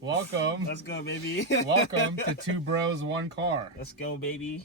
Welcome. Let's go, baby. Welcome to Two Bros, One Car. Let's go, baby.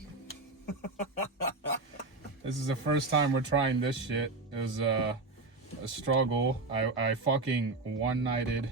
This is the first time we're trying this shit. It was a struggle. I fucking one-nighted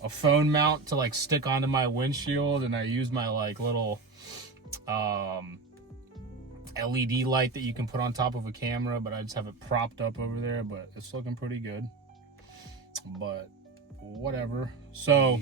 a phone mount to like stick onto my windshield, and I used my like little LED light that you can put on top of a camera, but I just have it propped up over there, but it's looking pretty good. But whatever. So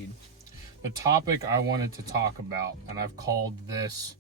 the topic I wanted to talk about, and I've called this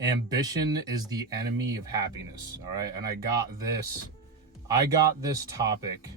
ambition is the enemy of happiness. All right. And I got this topic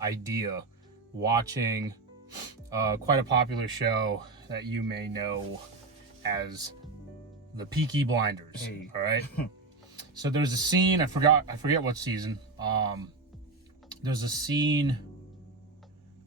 idea watching quite a popular show that you may know as the Peaky Blinders. Hey. All right. So there's a scene, I forget what season. There's a scene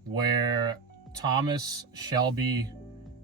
where Thomas Shelby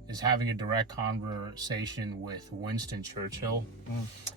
is having a direct conversation with Winston Churchill.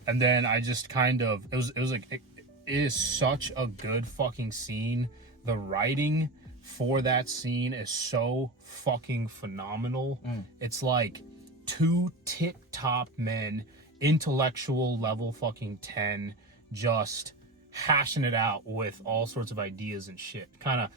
And then I just kind of, it is such a good fucking scene. The writing for that scene is so fucking phenomenal. It's like two tip-top men, intellectual level fucking 10, just hashing it out with all sorts of ideas and shit. Kind of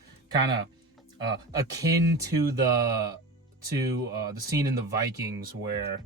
akin to the scene in the Vikings where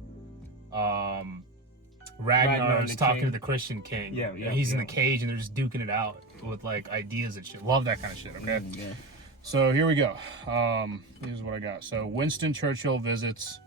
Ragnar is talking to the Christian king. Yeah, He's in the cage and they're just duking it out with like ideas and shit. Love that kind of shit. Okay. Yeah. So here we go. Here's what I got. So Winston Churchill visits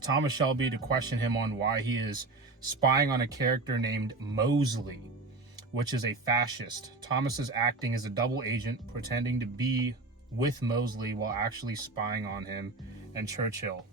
Thomas Shelby to question him on why he is spying on a character named Mosley, which is a fascist. Thomas is acting as a double agent, pretending to be with Mosley while actually spying on him and Churchill.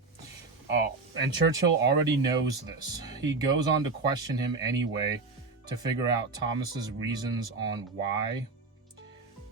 And Churchill already knows this. He goes on to question him anyway to figure out Thomas's reasons on why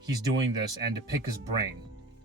he's doing this and to pick his brain.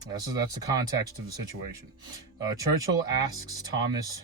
That's the context of the situation. Churchill asks Thomas,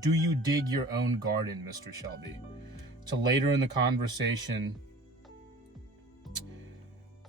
"Do you dig your own garden, Mr. Shelby?" To later in the conversation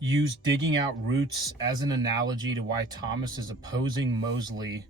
use digging out roots as an analogy to why Thomas is opposing Mosley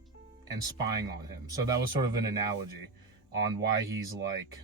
and spying on him. So that was sort of an analogy on why he's like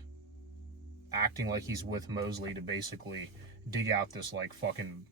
acting like he's with Mosley to basically dig out this like fucking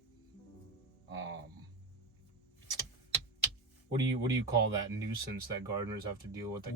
what do you call that nuisance that gardeners have to deal with?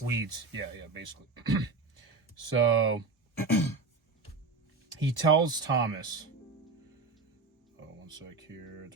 Weeds. Yeah, basically. So he tells Thomas, here.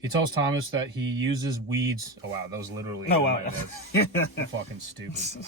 He tells Thomas that he uses weeds. Oh wow, that was literally. Oh wow, fucking stupid.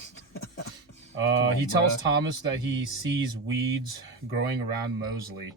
He tells Thomas that he sees weeds growing around Mosley,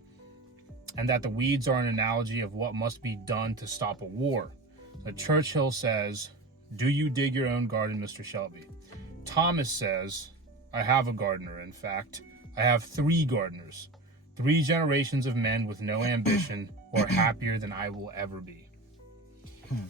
and that the weeds are an analogy of what must be done to stop a war. So Churchill says, "Do you dig your own garden, Mr. Shelby?" Thomas says, "I have a gardener. In fact, I have 3 gardeners. 3 generations of men with no ambition who are happier than I will ever be."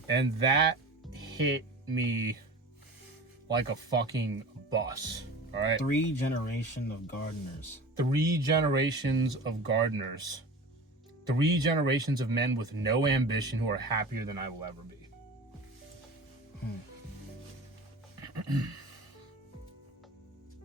And that hit me like a fucking bus. All right. 3 generations of gardeners. 3 generations of gardeners. 3 generations of men with no ambition who are happier than I will ever be.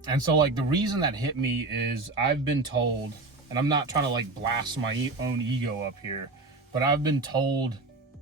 And so like the reason that hit me is I've been told, and I'm not trying to like blast my own ego up here, but I've been told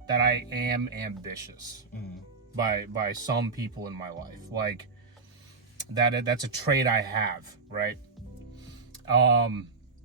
that I am ambitious by some people in my life. Like that's a trait I have, right?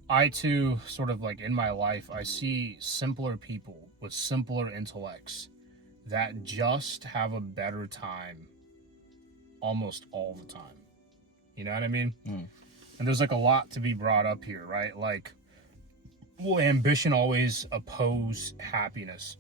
I too sort of like in my life, I see simpler people with simpler intellects that just have a better time almost all the time. You know what I mean? And there's like a lot to be brought up here, right? Like, will ambition always oppose happiness?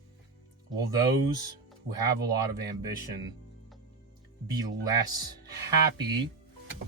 Will those who have a lot of ambition be less happy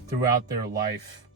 throughout their life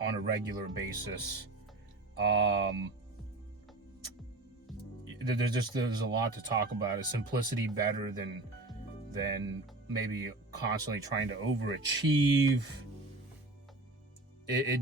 on a regular basis? There's a lot to talk about. Is simplicity better than maybe constantly trying to overachieve? It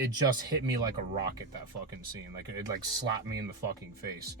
it just hit me like a rocket, that fucking scene. Like it like slapped me in the fucking face.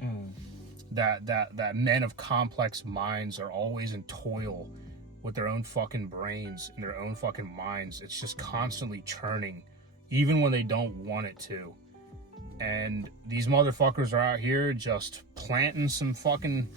That men of complex minds are always in toil with their own fucking brains and their own fucking minds. It's just constantly churning, even when they don't want it to. And these motherfuckers are out here just planting some fucking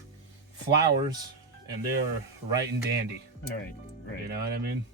flowers, and they're right and dandy. Right. You know what I mean?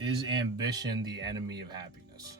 Is ambition the enemy of happiness?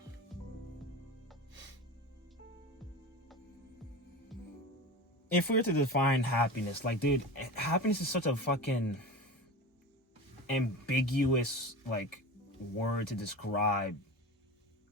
If we were to define happiness, like, dude, happiness is such a fucking ambiguous, like, word to describe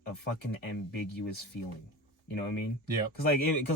a fucking ambiguous feeling. You know what I mean? Yeah. Because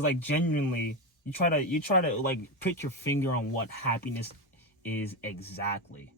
like genuinely, you try to like put your finger on what happiness is exactly.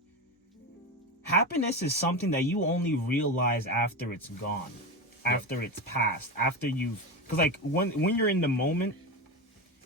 Happiness is something that you only realize after it's gone, after it's past, after you've, because like when you're in the moment,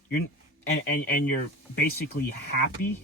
you're and you're basically happy.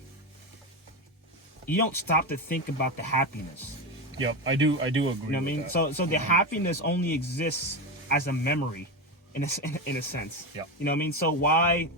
You don't stop to think about the happiness. Yep, I do agree. You know what I mean? That. So the happiness only exists as a memory, in a sense. Yep. You know what I mean? So why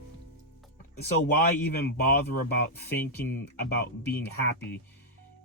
even bother about thinking about being happy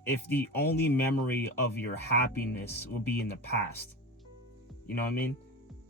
if the only memory of your happiness will be in the past? You know what I mean?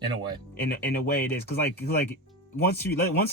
In a way. In a way, it is, because like once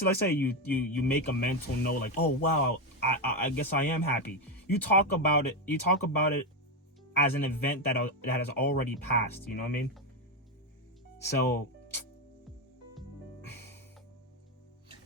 let's say you make a mental note, like, oh wow, I guess I am happy. You talk about it as an event that has already passed. You know what I mean? So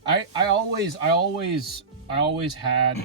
I always had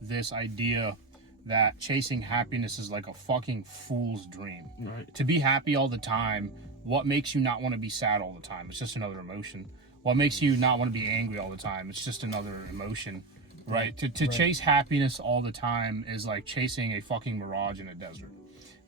this idea that chasing happiness is like a fucking fool's dream. Right. To be happy all the time, what makes you not want to be sad all the time? It's just another emotion. What makes you not want to be angry all the time? It's just another emotion, right? To chase happiness all the time is like chasing a fucking mirage in a desert.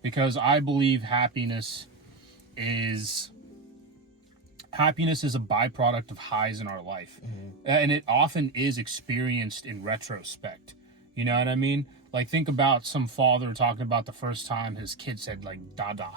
Because I believe happiness is a byproduct of highs in our life. And it often is experienced in retrospect. You know what I mean? Like, think about some father talking about the first time his kid said, like, dada,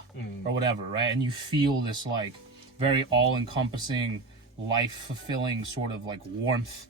or whatever, right? And you feel this, like, very all-encompassing, life-fulfilling sort of, like, warmth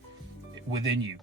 within you.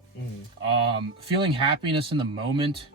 Feeling happiness in the moment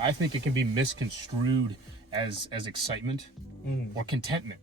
I think it can be misconstrued as excitement or contentment.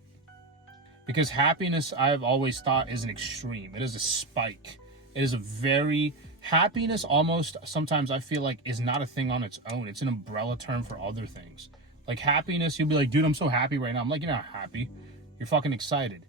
Because happiness, I've always thought, is an extreme. It is a spike. It is a very... Happiness almost, sometimes I feel like, is not a thing on its own. It's an umbrella term for other things. Like, happiness, you'll be like, dude, I'm so happy right now. I'm like, you're not happy. You're fucking excited.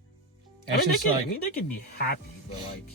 And they can be happy, but like...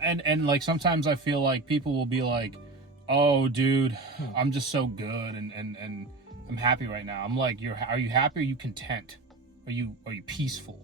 and like, sometimes I feel like people will be like, oh, dude, I'm just so good, and I'm happy right now. I'm like, are you happy? Or are you content? Are you peaceful?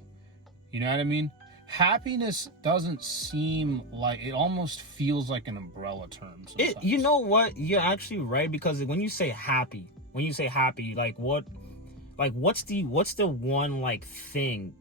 You know what I mean? Happiness doesn't seem like, it almost feels like an umbrella term sometimes. You know what? You're actually right, because when you say happy, like what's the one like thing?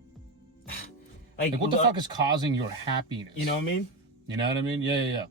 Like what the fuck is causing your happiness? You know what I mean? You know what I mean? Yeah.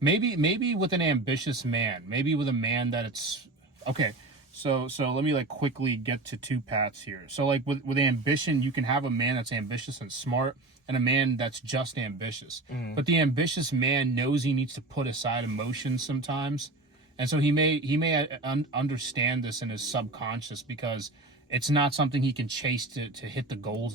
Maybe with an ambitious man, maybe with a man that it's okay. So let me like quickly get to two paths here. So like with ambition, you can have a man that's ambitious and smart, and a man that's just ambitious. But the ambitious man knows he needs to put aside emotions sometimes, and so he may understand this in his subconscious, because it's not something he can chase to hit the goals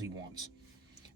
he wants.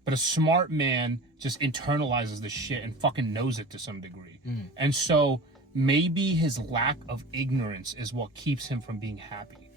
But a smart man just internalizes the shit and fucking knows it to some degree, and so maybe his lack of ignorance is what keeps him from being happy.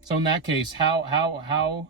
So in that case, how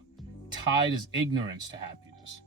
tied is ignorance to happiness?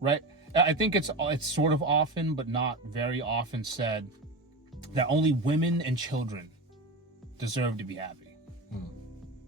Right? I think it's sort of often, but not very often, said that only women and children deserve to be happy.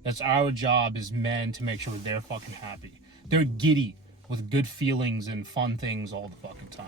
That's our job as men, to make sure they're fucking happy. They're giddy with good feelings and fun things all the fucking time.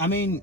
I mean,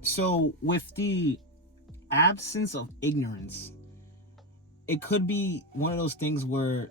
so with the absence of ignorance, it could be one of those things where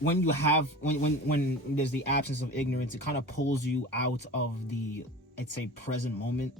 when you have when there's the absence of ignorance, it kind of pulls you out of the, I'd say, present moment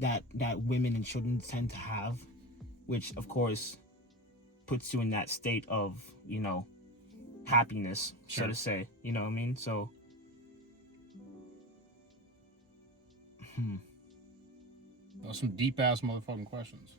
that women and children tend to have, which of course puts you in that state of, you know, happiness, Sure. so to say. You know what I mean? So Those are some deep ass motherfucking questions.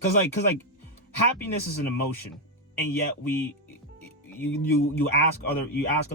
cause like happiness is an emotion, and yet you ask other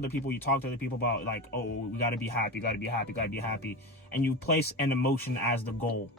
people, you talk to other people about, like, oh, we gotta be happy, gotta be happy, and you place an emotion as the goal,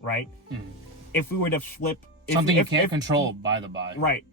right? If we were to flip Something you can't control, by the by. right.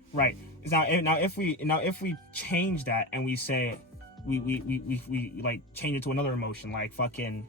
Now if we change that and we say we like change it to another emotion, like fucking,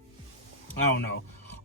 I don't know,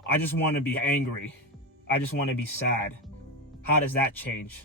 I just want to be angry, I just want to be sad, how does that change?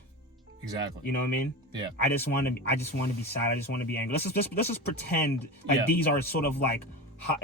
Exactly. You know what I mean? Yeah. I just want to be sad. I just want to be angry. Let's just pretend like these are sort of like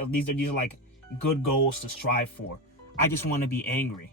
these are like good goals to strive for. I just want to be angry.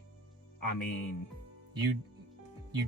I mean, You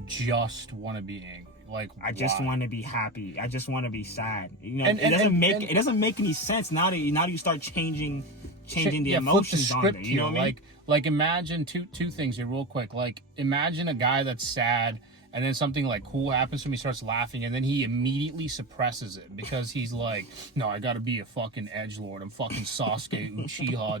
just want to be angry. Like, I just why? want to be happy. I just want to be sad. You know, And- it doesn't and- make and- it doesn't make any sense now that you start changing the Yeah, flip the emotions on script there. You know here. what I mean? Like imagine two things here real quick. Like, imagine a guy that's sad and then something like cool happens to him, he starts laughing, and then he immediately suppresses it because he's like, no, I gotta be a fucking edgelord. I'm fucking Sasuke Uchiha,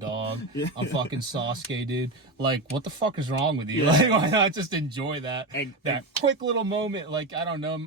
dog. I'm fucking Sasuke, dude. Like, what the fuck is wrong with you? Yeah. Like, why not just enjoy that And- that quick little moment? Like, I don't know,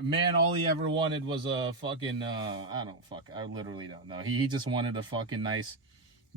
man, all he ever wanted was a fucking I literally don't know. He just wanted a fucking nice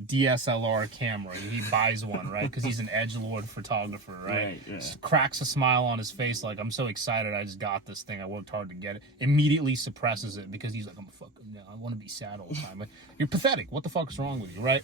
DSLR camera. He buys one, right? Because he's an edgelord photographer, right? Right, yeah. Just cracks a smile on his face, like, I'm so excited, I just got this thing, I worked hard to get it. Immediately suppresses it because he's like, I'm a fucking, no, I want to be sad all the time. Like, you're pathetic. What the fuck is wrong with you, right?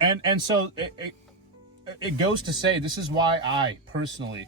And so it goes to say, this is why I personally,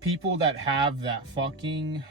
people that have that fucking,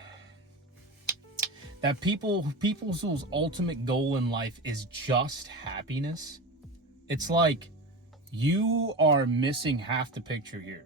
that people's ultimate goal in life is just happiness. It's like, you are missing half the picture here.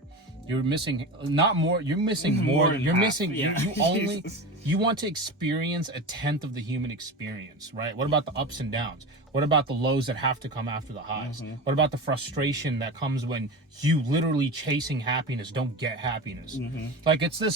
You're missing not more. You're missing More more. than You're half, missing. yeah. You only. Jesus. You want to experience a tenth of the human experience, right? What about the ups and downs? What about the lows that have to come after the highs? What about the frustration that comes when you literally chasing happiness don't get happiness? Like, it's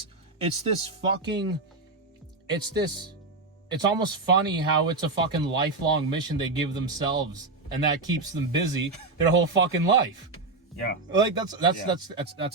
almost funny how it's a fucking lifelong mission they give themselves, and that keeps them busy their whole fucking life. Yeah. Like, that's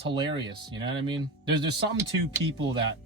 hilarious. You know what I mean? There's something to people that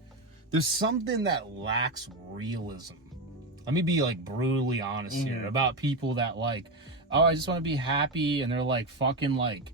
there's something that lacks realism. Let me be like brutally honest here about people that, like, oh, I just want to be happy, and they're like fucking, like,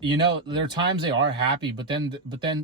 you know, there are times they are happy, but then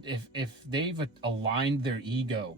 if they've aligned their ego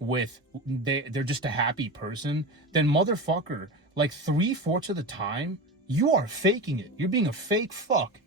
with they're just a happy person, then motherfucker, like 3/4 of the time you are faking it. You're being a fake fuck.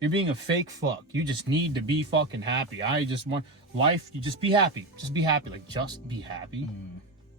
You're being a fake fuck. You just need to be fucking happy. I just want life. You just be happy. Just be happy. Like, just be happy.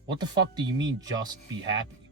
What the fuck do you mean, just be happy?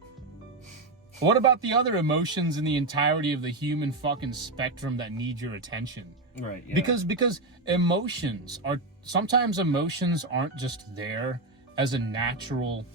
What about the other emotions in the entirety of the human fucking spectrum that need your attention? Right. Yeah. Because emotions aren't just there as a natural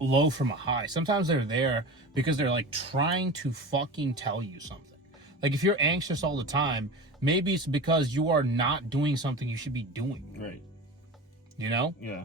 low from a high. Sometimes they're there because they're like trying to fucking tell you something. Like, if you're anxious all the time, maybe it's because you are not doing something you should be doing. Right. You know? Yeah.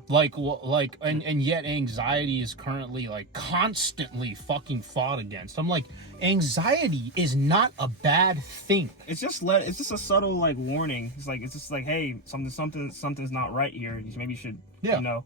And yet anxiety is currently, like, constantly fucking fought against. I'm like, anxiety is not a bad thing. It's just a subtle, like, warning. It's just like, hey, something's not right here. Maybe you should, Yeah. you know,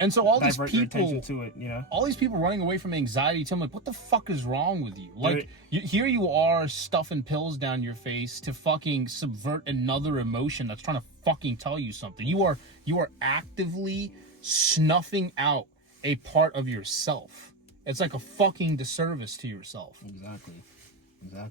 And so all these divert your people, attention to it. You know. all these people running away from anxiety, tell me, like, what the fuck is wrong with you? Like, here you are stuffing pills down your face to fucking subvert another emotion that's trying to fucking tell you something. You are actively snuffing out a part of yourself. It's like a fucking disservice to yourself. Exactly.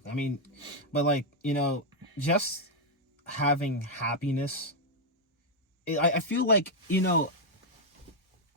I mean, but, like, you know, just having happiness, I feel like, you know,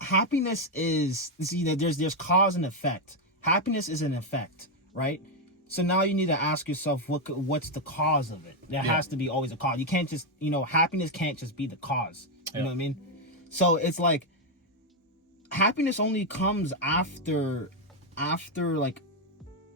happiness is, you know, there's cause and effect. Happiness is an effect, right? So now you need to ask yourself, what's the cause of it? There has to be always a cause. You can't just, you know, happiness can't just be the cause. You know what I mean? So it's like, happiness only comes after like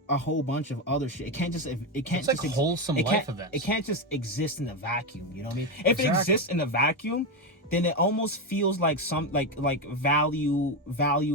a whole bunch of other shit. It can't just It's like wholesome life events. It can't just exist in a vacuum. You know what I mean? If it Exactly. exists in a vacuum, then it almost feels like some like value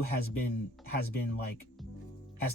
has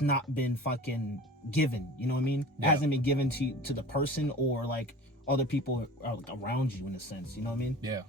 not been fucking given. You know what I mean? It Yeah. hasn't been given to the person or like other people around you in a sense. You know what I mean? Yeah.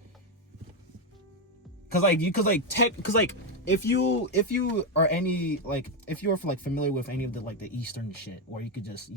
Cause if you are any like if you're like familiar with any of the like the Eastern shit, where you could just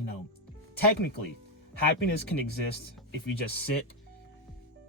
technically happiness can exist if you just sit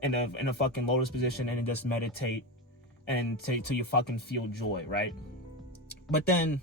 in a fucking lotus position and just meditate and till you fucking feel joy, right? But then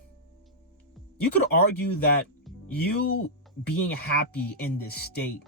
you could argue that you being happy in this state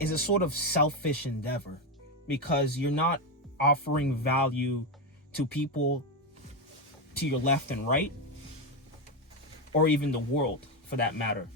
is a sort of selfish endeavor because you're not offering value to people to your left and right, or even the world for that matter,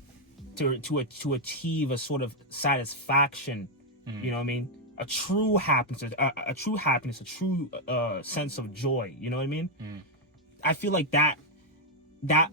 to achieve a sort of satisfaction. You know what I mean? A true happiness, a true sense of joy. You know what I mean? I feel like that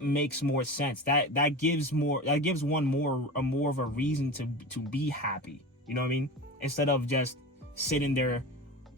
makes more sense. That gives one more of a reason to be happy. You know what I mean? Instead of just sitting there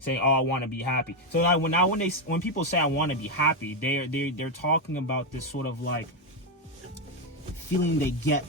saying, "Oh, I want to be happy." So when people say I want to be happy, they're talking about this sort of like feeling they get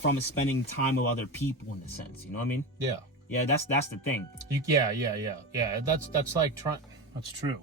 from spending time with other people in a sense. You know what I mean? Yeah. Yeah, that's the thing. Yeah. That's like trying. That's true.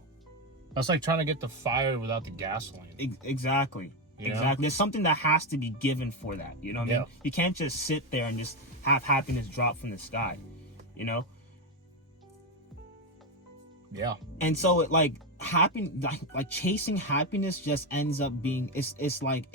That's like trying to get the fire without the gasoline. Exactly. You know? Exactly. There's something that has to be given for that. You know what I mean? You can't just sit there and just have happiness drop from the sky. You know? Yeah. And so it like chasing happiness just ends up being it's not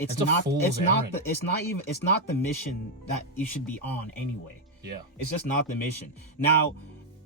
the mission that you should be on anyway. Yeah. It's just not the mission. Now,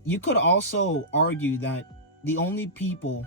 you could also argue that the only people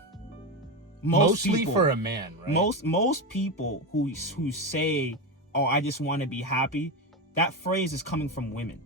mostly for a man, right? Most people who say, "Oh, I just want to be happy," that phrase is coming from women.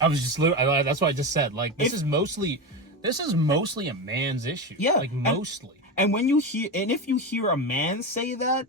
That's what I just said. Like this is mostly a man's issue. Yeah, like mostly. And if you hear a man say that,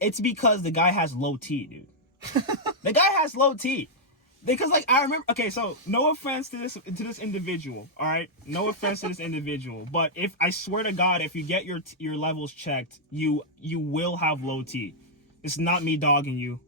it's because the guy has low T, dude. The guy has low T. Because like I remember, okay, so no offense to this individual, all right, no offense to this individual, but if I swear to God, if you get your levels checked, you will have low T. It's not me dogging you.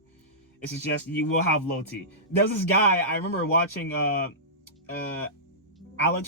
It's just you will have low T. There's this guy I remember watching, Alex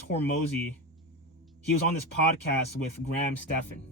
Hormozy. He was on this podcast with Graham Stephan.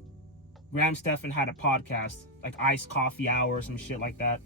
Graham Stephan had a podcast like Iced Coffee Hour or some shit like that.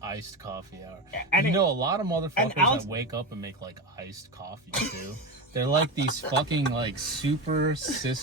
Iced coffee hour. And a lot of motherfuckers that wake up and make like iced coffee too. They're like these fucking like super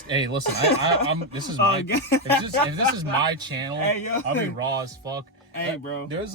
Hey, listen, I'm this is my if this is my channel, hey, I'll be raw as fuck. Hey, bro, they're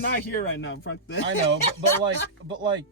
not here right now. I know, but like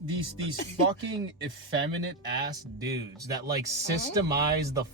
these fucking effeminate ass dudes that like systemize the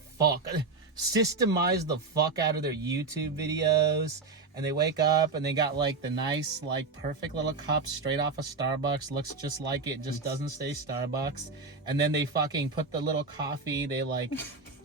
fuck out of their YouTube videos. And they wake up and they got like the nice, like perfect little cup straight off of Starbucks. Looks just like it, just doesn't say Starbucks. And then they fucking put the little coffee. They like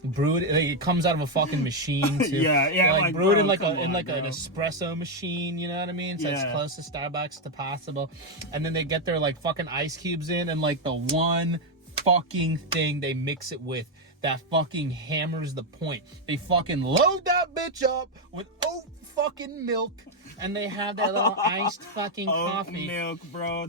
brew it. It comes out of a fucking machine too. Yeah. Like brew it in like an espresso machine. You know what I mean? So it's close to Starbucks to possible. And then they get their like fucking ice cubes in, and like the one fucking thing they mix it with that fucking hammers the point. They fucking load that bitch up with oat fucking milk, and they have that little iced fucking coffee. Oat milk, bro.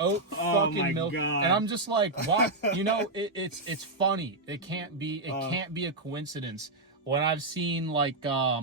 Oat fucking milk. God. And I'm just like, what? You know, it's funny. It can't be a coincidence. When I've seen like a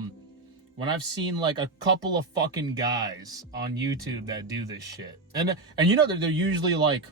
couple of fucking guys on YouTube that do this shit, and you know they're usually like.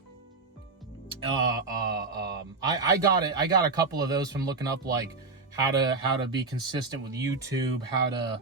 I got a couple of those from looking up like how to be consistent with YouTube, how to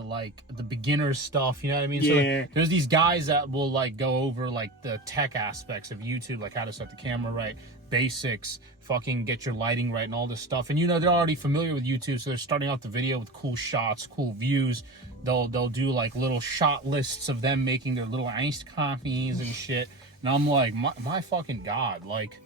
like the beginner stuff, you know what I mean? Yeah. So like, there's these guys that will like go over like the tech aspects of YouTube, like how to set the camera right, basics, fucking get your lighting right and all this stuff. And you know, they're already familiar with YouTube, so they're starting off the video with cool shots, cool views. They'll do like little shot lists of them making their little iced coffees and shit. And I'm like, my fucking God, like,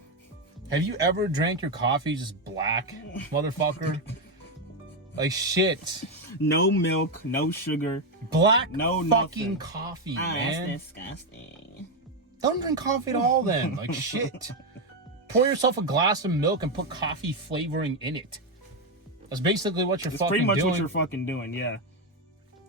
have you ever drank your coffee just black, motherfucker? Like shit. No milk, no sugar. Black No fucking nothing. coffee, Ah, man. that's disgusting. Don't drink coffee at all then. Like shit. Pour yourself a glass of milk and put coffee flavoring in it. That's basically what you're It's fucking pretty much doing. what you're fucking doing, yeah.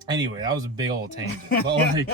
Anyway, that was a big old tangent. But like,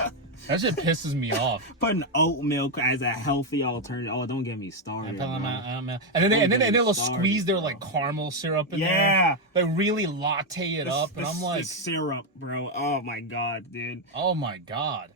that shit pisses me off. Putting oat milk as a healthy alternative. Oh, don't get me started. And bro. then they'll Started, squeeze their bro. like caramel syrup in there. Yeah. They really latte it up, and I'm like, the syrup, bro. Oh my god, dude. oh my god,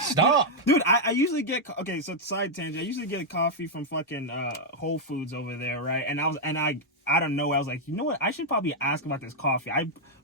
stop. Dude, I usually get okay. So side tangent. I usually get coffee from fucking Whole Foods over there, right? And I don't know. I was like, you know what? I should probably ask about this coffee.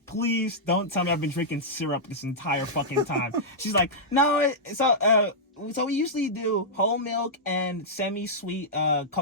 Please don't tell me I've been drinking syrup this entire fucking time. She's like, no. So we usually do whole milk and semi-sweet like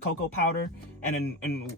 cocoa powder and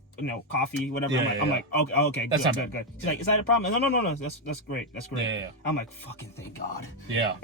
coffee, whatever. Yeah, I'm yeah. like, okay, That's good, not good. She's like, is that a problem? No. That's great. That's great. Yeah. I'm like, fucking thank God. Yeah.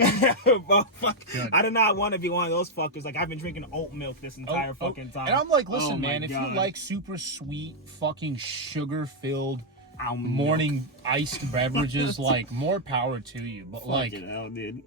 Well, fuck. Good. I did not want to be one of those fuckers. Like, I've been drinking oat milk this entire fucking time. And I'm like, Oh listen, my man, if God. you like super sweet, fucking sugar-filled Almond morning iced beverages, like more power to you. But milk. like, Fucking hell, dude.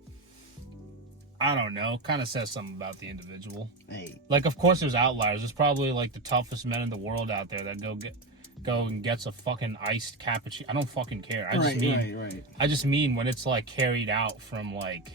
I don't know, kind of says something about the individual. Hey. Like, of course, there's outliers. There's probably like the toughest men in the world out there that go and gets a fucking iced cappuccino. I don't fucking care. Right. I just mean when it's like carried out from like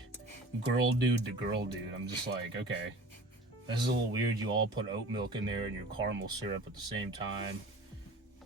girl dude to girl dude. I'm just like, okay, this is a little weird. You all put oat milk in there and your caramel syrup at the same time.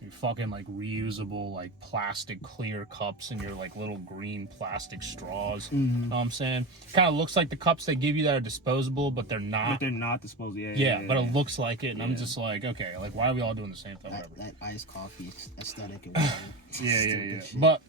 Your fucking like reusable like plastic clear cups and your like little green plastic straws. You know what I'm saying? Kind of looks like the cups they give you that are disposable, but they're But not. they're not disposable. Yeah, but it looks like it, and I'm just like, okay, like why are we all doing the same thing? That, Whatever. that iced coffee aesthetic. And whatever. Yeah. Stupid shit. But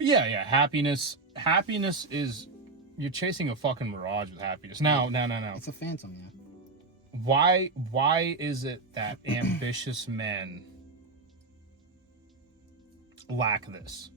yeah. Happiness is you're chasing a fucking mirage with happiness. No. It's a phantom, yeah. Why is it that ambitious men lack this,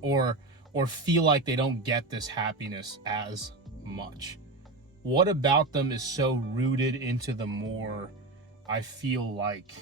or feel like they don't get this happiness as much? What about them is so rooted into the more, I feel like,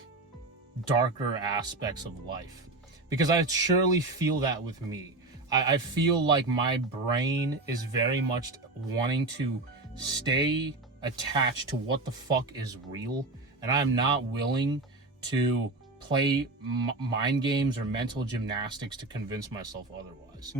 darker aspects of life? Because I surely feel that with me. I feel like my brain is very much wanting to stay attached to what the fuck is real, and I'm not willing to play mind games or mental gymnastics to convince myself otherwise.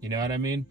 You know what I mean?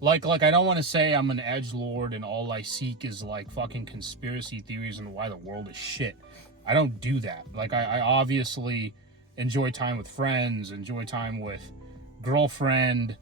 Like I don't want to say I'm an edgelord and all I seek is like fucking conspiracy theories and why the world is shit. I don't do that. Like I obviously enjoy time with friends, enjoy time with girlfriend,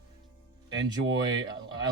I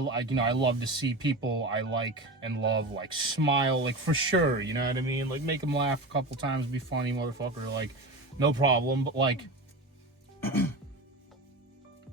love to see people I like and love like smile, like for sure, you know what I mean? Like make them laugh a couple times, be funny, motherfucker, like no problem. But like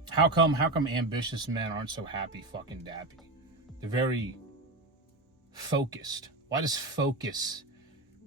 how come ambitious men aren't so happy fucking dappy? They're very focused. Why does focus,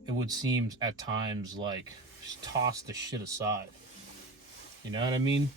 it would seem at times like just toss the shit aside? You know what I mean?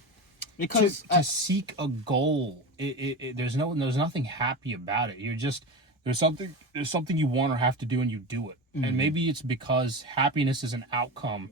Because to seek a goal, there's nothing happy about it. You're just there's something you want or have to do and you do it. Mm-hmm. And maybe it's because happiness is an outcome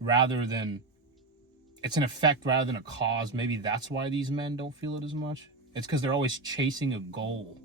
rather than it's an effect rather than a cause. Maybe that's why these men don't feel it as much. It's because they're always chasing a goal.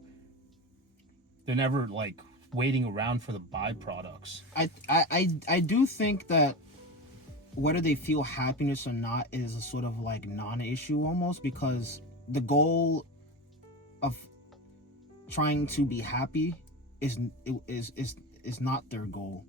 They're never like waiting around for the byproducts. I do think that whether they feel happiness or not is a sort of like non-issue almost, because the goal of trying to be happy is not their goal.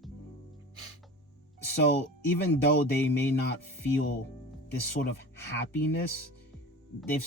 So even though they may not feel this sort of happiness, they're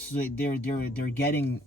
getting,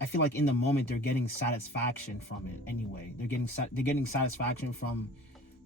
I feel like in the moment they're getting satisfaction from it anyway. They're getting satisfaction from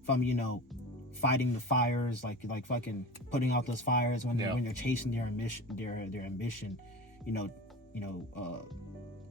fighting the fires, like fucking putting out those fires when they're chasing their ambition,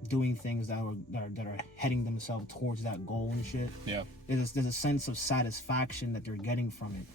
doing things that are heading themselves towards that goal and shit. Yeah. There's a sense of satisfaction that they're getting from it.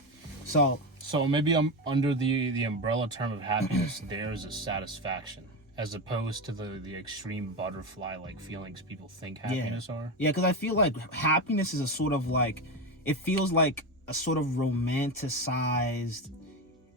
So maybe I'm under the umbrella term of happiness. There's a satisfaction as opposed to the extreme butterfly like feelings people think happiness are. Yeah, because I feel like happiness is a sort of like, it feels like a sort of romanticized,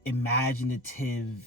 imaginative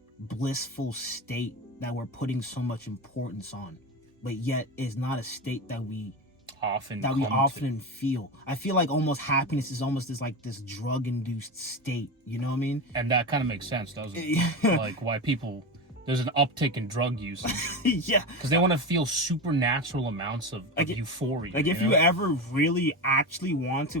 blissful state that we're putting so much importance on, but yet is not a state that we often feel. I feel like almost happiness is almost this drug-induced state. You know what I mean? And that kind of makes sense, doesn't it? Like why people, there's an uptick in drug use. Yeah. Because they want to feel supernatural amounts of euphoria. Like if you ever really actually want to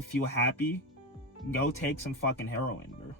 feel happy, go take some fucking heroin, bro.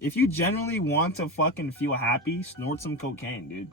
If you genuinely want to fucking feel happy, snort some cocaine, dude.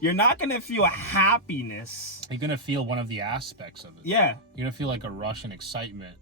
You're not gonna feel happiness. You're gonna feel one of the aspects of it. Yeah. You're gonna feel like a rush and excitement,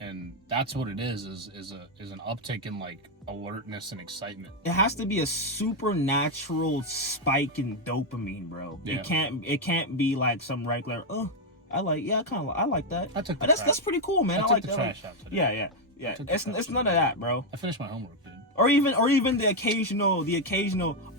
and that's what it is an uptick in like alertness and excitement. It has to be a supernatural spike in dopamine, bro. Yeah. It can't be like some regular. Oh, I like that. I took the That's trash. pretty cool, man. I I took like the that. trash out today. Yeah. It's none of that, bro. I finished my homework, dude. Or even the occasional.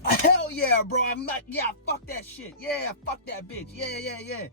Hell yeah, bro. I'm not. Yeah, fuck that shit. Yeah, fuck that bitch. Yeah.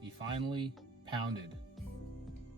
He finally pounded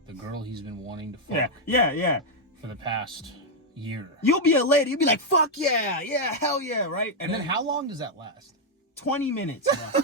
the girl he's been wanting to fuck Yeah. for the past year. You'll be a lady. You'll be like, fuck yeah, hell yeah, right? And then how long does that last? 20 minutes, bro.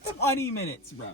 20 minutes, bro.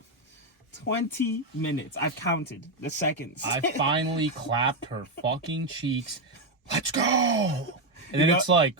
20 minutes. I've counted the seconds. I finally clapped her fucking cheeks. Let's go. And then it's like,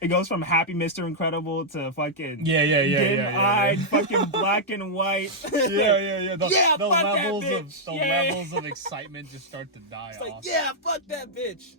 it goes from happy Mr. Incredible to fucking yeah. fucking black and white. Yeah. The fuck that levels bitch. of levels of excitement just start to die It's off. like, yeah, fuck that bitch.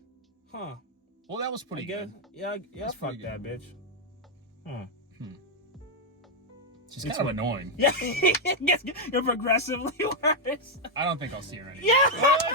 Huh. Well, that was pretty good. Yeah, That's fuck pretty that bitch. Huh. She's kind of annoying. Yeah, you're progressively worse. I don't think I'll see her anymore. Yeah.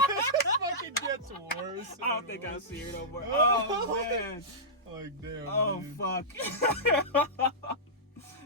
This fucking gets worse. I don't think I'll see her no more. Oh, man. Like, damn. Oh, dude. fuck.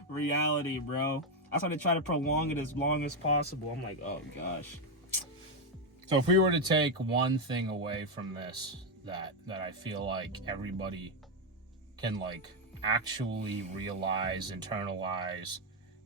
Reality, bro. I started to try to prolong it as long as possible. I'm like, oh, gosh. So if we were to take one thing away from this that I feel like everybody can like actually realize, internalize,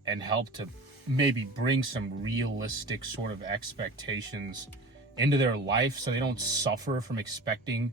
and help to maybe bring some realistic sort of expectations into their life so they don't suffer from expecting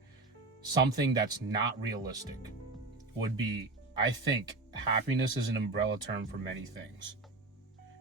something that's not realistic, would be, I think, happiness is an umbrella term for many things.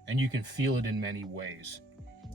And you can feel it in many ways.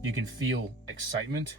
You can feel excitement.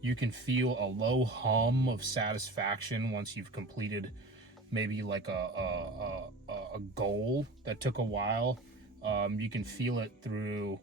You can feel a low hum of satisfaction once you've completed maybe like a goal that took a while. You can feel it through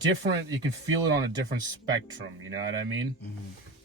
you can feel it on a different spectrum, you know what I mean?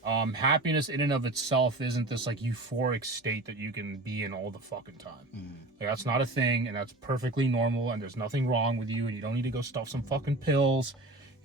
Mm-hmm. Happiness in and of itself isn't this like euphoric state that you can be in all the fucking time. Mm-hmm. Like, that's not a thing, and that's perfectly normal, and there's nothing wrong with you, and you don't need to go stuff some fucking pills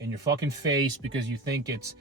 in your fucking face because you think it's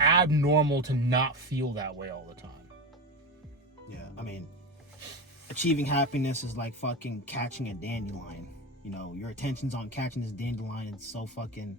abnormal to not feel that way all the time. Yeah, I mean, achieving happiness is like fucking catching a dandelion. You know, your attention's on catching this dandelion. It's so fucking,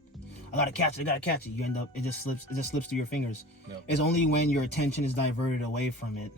I gotta catch it. You end up, it just slips through your fingers. Yep. It's only when your attention is diverted away from it,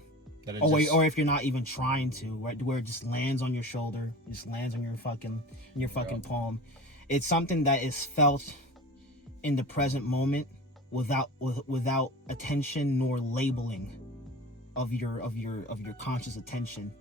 or if you're not even trying to, where it just lands on your shoulder, it just lands on your fucking palm. It's something that is felt in the present moment without attention nor labeling of your conscious attention.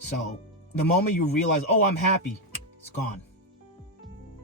So the moment you realize, oh, I'm happy, it's gone.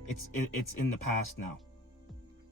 It's in the past now.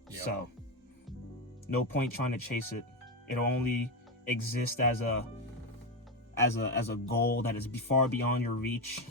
Yep. So no point trying to chase it. It'll only exist as a goal that is far beyond your reach,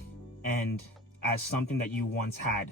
and as something that you once had,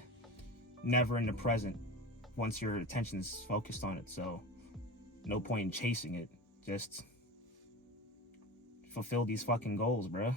never in the present, once your attention is focused on it. So no point in chasing it. Just fulfill these fucking goals, bro.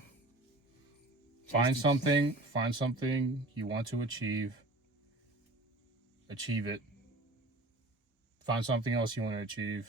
Find something you want to achieve it. Find something else you want to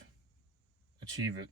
achieve it.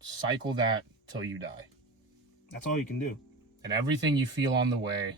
Cycle that till you die. That's all you can do. And everything you feel on the way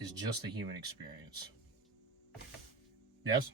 is just the human experience. Yes?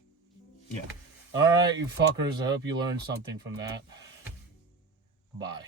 Yeah. All right, you fuckers. I hope you learned something from that. Bye.